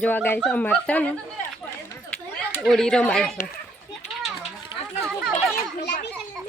જો આ ગાઈસ અમાર છે ને ઓડી રમાય છે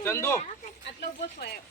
ચંદુ આટલો ઉભો થયો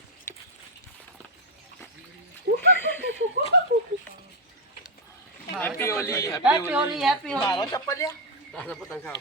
happy Holi happy Holi happy Holi મારો ચપ્પલ લે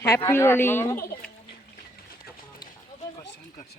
હેપી હોલી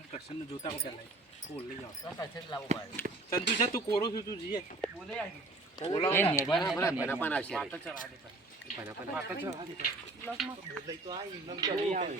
કરશન જોતા કો પેલા ફૂલ લઈ આવ કરશન લાવો ભાઈ ચંદુ છે તું કોરો છું તું જીએ બોલે આવી બોલા એ નેડિયા બના આવશે પાટા ચલા દે પાટા ચલા દે બ્લોકમાં બોલઈ તો આ ઇન્દમ ચલી આવે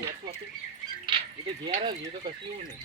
એ ઘેર જ એ તો કશું નહીં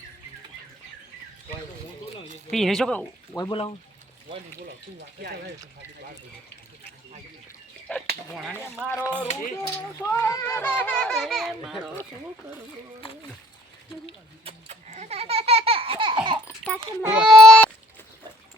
કોઈ હું તો ન પી રે છો ઓય બોલાવો ઓય નહીં બોલાવ તું વાત ચલાય મારો રૂડો સોરે મારો શું કરું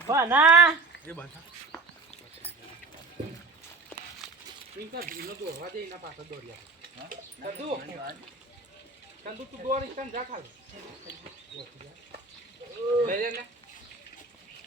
બના એ બંધા ઇનકા ધીનો તો હવા દે એના પાછળ દોડ્યા ચંદુ તું દોડ ઇકન જા ખાલી લે લે ને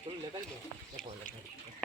તું લેતા જ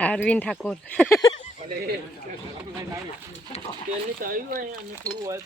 અરવિંદ ઠાકોર અલે તેલની તવી હોય અને થોડું હોય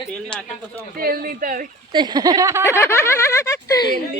તેલ નાખી પછી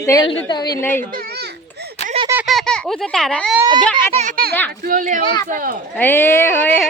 તેલની તવી નહીં ઓ તો તારા આટલો લેવો છો એ હોય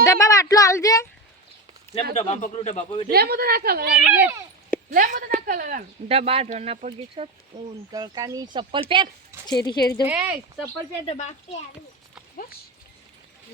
ડબ્બા આટલો આલજે લે હું ડબ્બા પકડું ડબ્બા પર લે મો તો ના કલર ડબ્બા ઢોના પગે છો ઊન તળકાની ચપ્પલ પહેર છેડી છેડી દો એ ચપ્પલ પહેર ડબ્બા બસ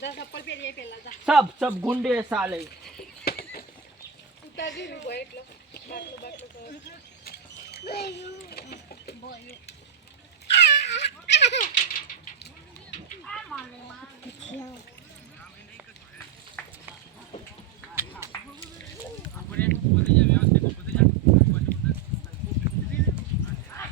જા ચપ્પલ પહેર એ પહેલા જા સબ ગુંડે સાલે ઉતારી નું હોય એટલો બાટલો કરો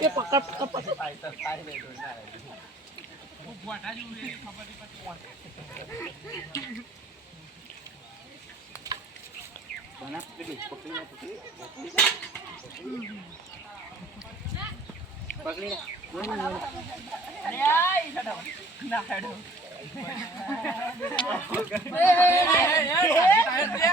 એ પકડ પછી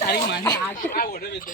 તારી માને આ ઓર્ડર વેચે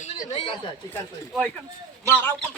ચિકન ઓય મારા ઉપર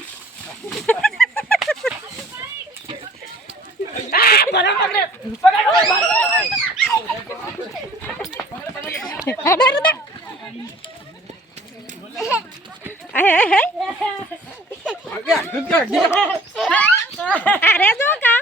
અરે જો કા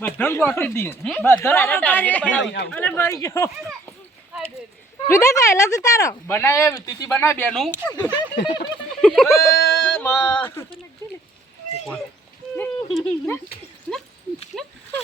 બધન ગોઠવી દી બધા ટાર્ગેટ બનાવી અને મરી ગયો હૃદય પહેલા તો તારો બનાય તીતી બના બેનું એ માં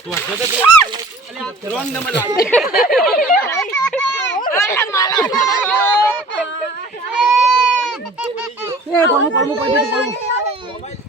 તું હશે તો અલે આ રોંગ નંબર લાવ અલે માલા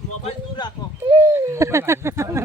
મોબાઈલ દૂર રાખો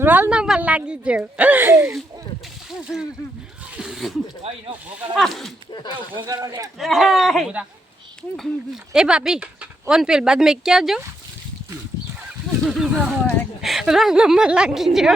રોલ નંબર લાગી ગયો ए भाभी ऑन पेल बाद में क्या जो रंग नंबर लागी जो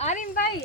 अरे भाई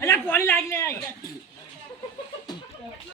અલ્યા કોણી લાગી લે